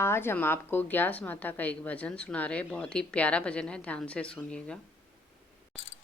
आज हम आपको ग्यास माता का एक भजन सुना रहे हैं। बहुत ही प्यारा भजन है, ध्यान से सुनिएगा।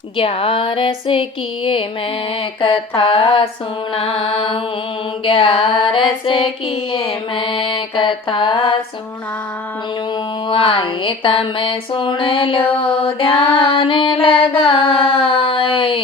ग्यारस किए मैं कथा सुनाऊं, ग्यारस किए मैं कथा सुनाऊं। आए तम सुन लो ध्यान लगाए,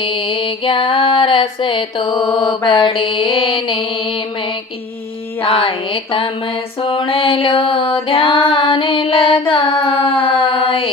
ग्यारस तो बड़े नेम की। आए तम सुन लो ध्यान लगाए,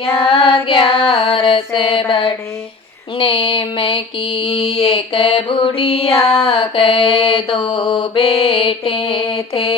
या ग्यारस बड़े नेम की। एक बुढ़िया के दो बेटे थे,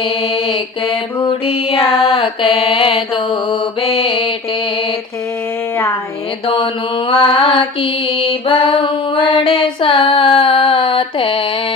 एक बुढ़िया के दो बेटे थे। आए दोनों की बहुअड़ साथ,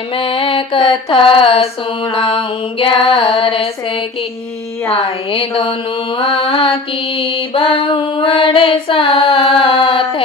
मैं कथा सुनाऊं ग्यारस की। आए दोनों की बहुअड़ साथ,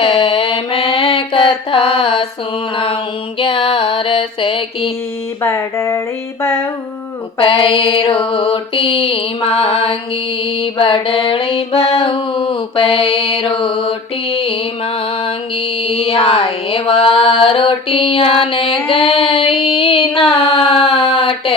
मैं कथा सुनाऊं ग्यारस की। बड़ड़ी बहू पै रोटी मांगी, बड़ड़ी बहू पै रोटी मांगी। आए वा रोटियां गई नाट,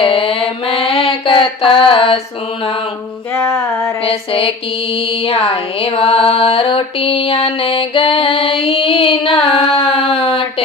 मैं कथा सुनाऊं ग्यारस की। आए वा रोटियां गई नाट,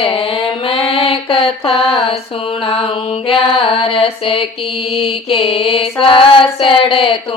मैं कथा सुनाऊं ग्यारस की। के सासड़ तू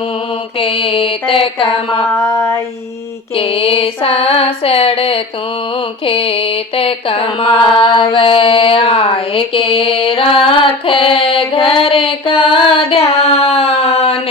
खेत कमाई, के सासड़ तू खेत कमावे। आए के राख घर का ध्यान,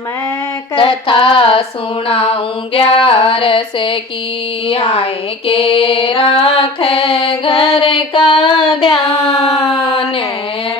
मैं कथा सुनाऊं ग्यारस की। आए के राख घर का ध्यान,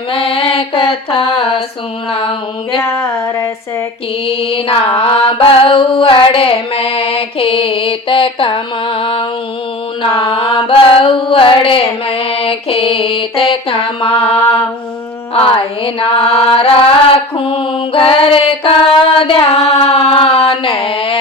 मैं कथा सुनाऊं ग्यारस की। ना बहुअड़ मैं खेत कमाऊं, ना बहुअड़ मैं खेत कमाऊं। आए ना राखूं घर का ध्यान,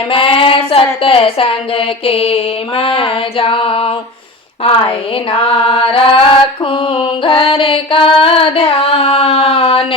मैं सत्संग के मैं जाऊं। आए ना राखूं घर का ध्यान,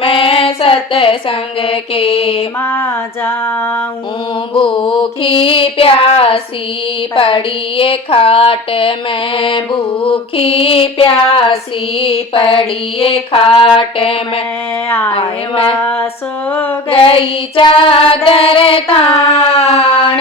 मैं सत्संग के माँ जाऊं। भूखी प्यासी पड़ी खाट में, भूखी प्यासी पड़ी खाट में। आए वा सो गई चादर तान,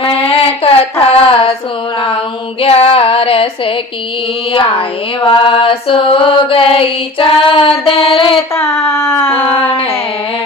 मैं कथा सुनाऊं ग्यारस की। आए वा सो गई चादर तान,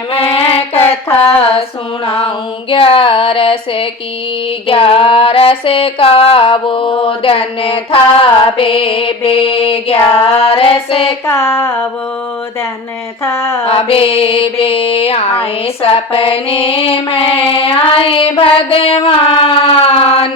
मैं कथा सुनाऊं ग्यारस की। ग्यारस का वो दिन था बेबे, ग्यारस का वो दिन था बेबे। आए सपने में आए भगवान,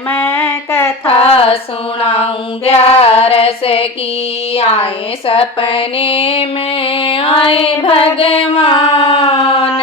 मैं कथा सुनाऊं ग्यारस की। आए सपने में आए भगवान,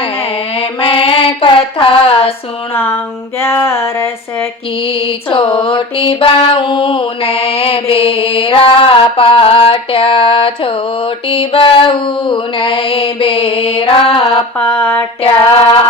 मैं कथा सुनाऊं ग्यारस की। छोटी बहू ने बेरा पाट्या, छोटी बहू ने बेरा पाट्या।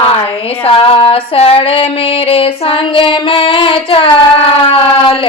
आए सासड़ मेरे संग में चाल,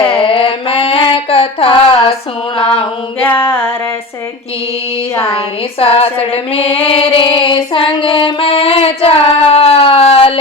मैं कथा सुनाऊं ग्यारस की। आए सासड़ मेरे संग में चाल,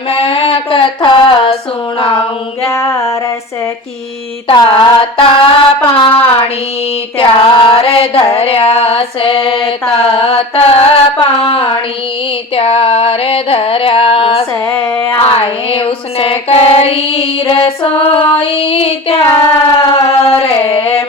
मैं कथा सुनाऊं ग्यारस की। ताता पानी त्यार धर्या से, ताता पानी त्यार धर्या से। आए उसने करी रसोई त्यार,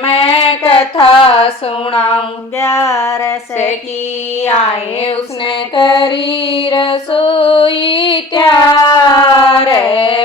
मैं कथा सुनाऊं ग्यारस की। आए उसने करी रसोई त्यार,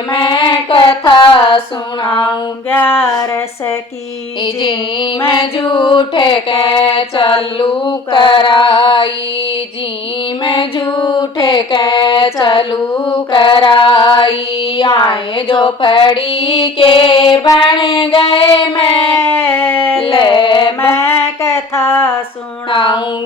मैं कथा सुनाऊं ग्यारस रस की जी मैं झूठ के चलू कराई, जी मैं झूठ के चलू कराई। आए जो पड़ी के बन गए मैले, मैं कथा सुनाऊं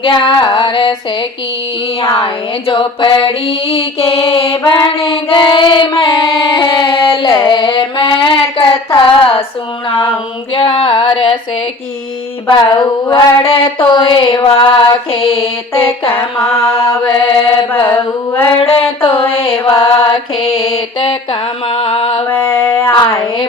ग्यारस की। आए जो पड़ी के बन गए मैले, मैं कथा सुनाऊं ग्यारस की। बहुअड़ तोएवा खेत कमावे, बहुअड़ तोएवा खेत कमावे। आए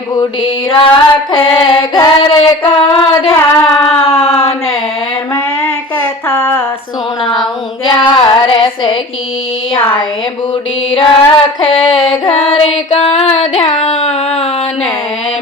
बूढ़ी राख घर का ध्यान, मैं कथा सुनाऊं ग्यारस की। आए बूढ़ी रख घर का ध्यान,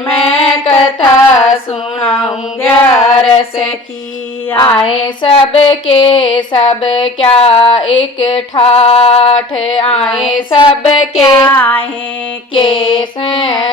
मैं कथा सुनाऊं ग्यारस की। आए सबके सब क्या एक ठाठ, आए सबके आए केस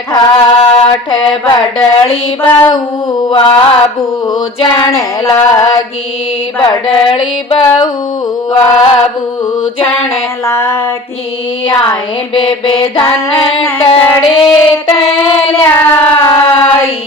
ठाठ। बडली बहुआ बूझण लागी, बडली बहुआ बूझण लागी। आए बेबे धन कड़े तल्याई,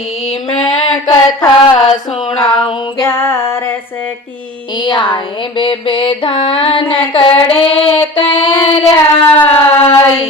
मैं कथा सुनाऊं ग्यारस की। आए बेबे धन कड़े तल्याई,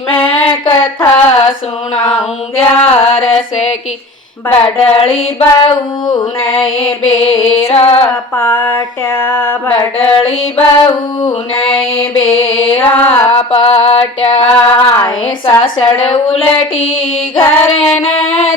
मैं कथा सुनाऊं ग्यारस की। बडली बहू नए बेरा पाट्या, बडली बहू नए बेरा पाट्या। आए सासड़ उलटी घर न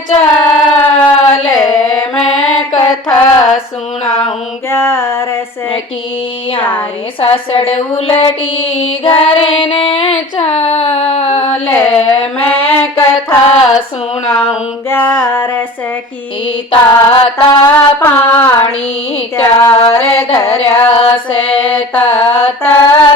चाले, मैं कथा सुनाऊं ग्यारस की। आए सासड़ उलटी घर न चाले, मैं कथा सुनाऊं ग्यारस की। ताता पानी त्यार धर्या से, ताता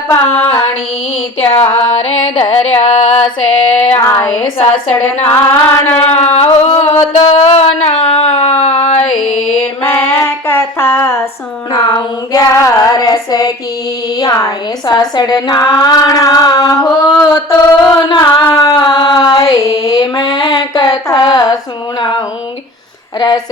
पानी त्यार धर्या से। आए सासड़ नाना हो तो नाए, मैं कथा सुनाऊं सुनाऊं ग्यारस की। आए सासड़ नाना हो तो नाए, मैं कथा सुनाऊंगी रस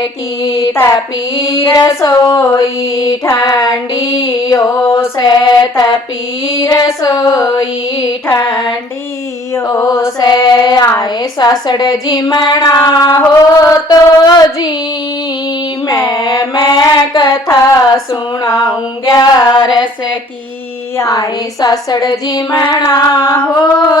की। तपी रसोई ठंडियों से, तपी रसोई ठंडियों से। आए सासड़ जिमना हो तो जी मैं कथा सुनाऊं ग्यारस की। आए सासड़ जिमना हो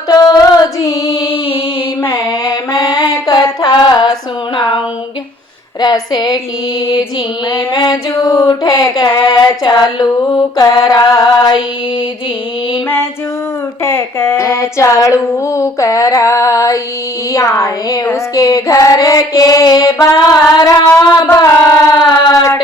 तो जी मैं कथा सुनाऊंगी रस की। जी मैं झूठ के चालू कराई, जी मैं झूठ के चालू कराई। आए उसके घर के 12 बाट,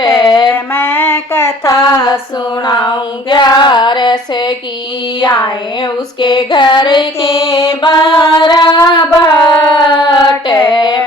मैं कथा कथा सुनाऊं ग्यारस की। आए उसके घर के 12 बाट,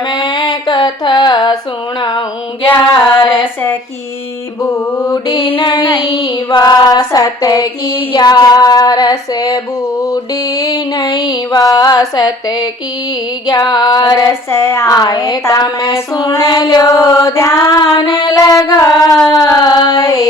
मैं कथा सुनाऊं ग्यारस की। बूढ़ी नहीं वासत की ग्यारस, बूढ़ी नहीं वासत की ग्यारस। आए तम सुन लो ध्यान लगाए,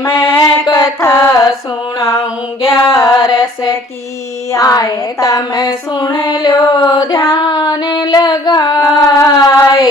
मैं कथा सुनाऊं ग्यारस की। आए तम सुन लो ध्यान लगाए,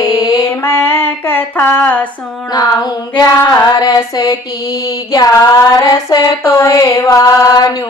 मैं कथा सुनाऊं ग्यारस की। ग्यारस तोए वान्यू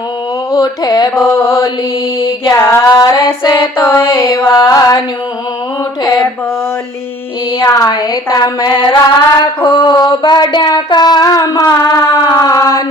उठ बोली, ग्यारस तोए वान्यू उठ बोली। आए तम राखो बड़ा का मान,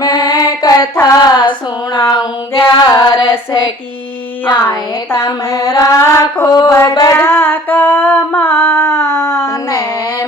मैं कथा सुनाऊं ग्यारस की। आए तम राखो बड़ा का मान,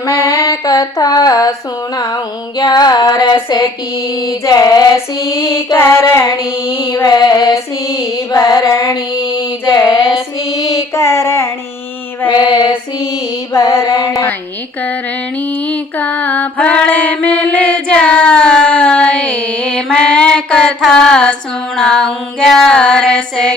मैं कथा सुनाऊं ग्यारस की। जैसी करणी वैसी भरणी, जैसी करणी वैसी भरणी। आए करणी का फल मिल जाए। मैं कथा सुनाऊं 11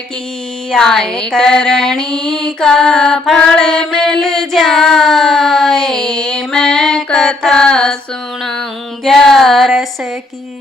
की, आए करणी का फल मिल जाए। मैं कथा सुनाऊं 11 की।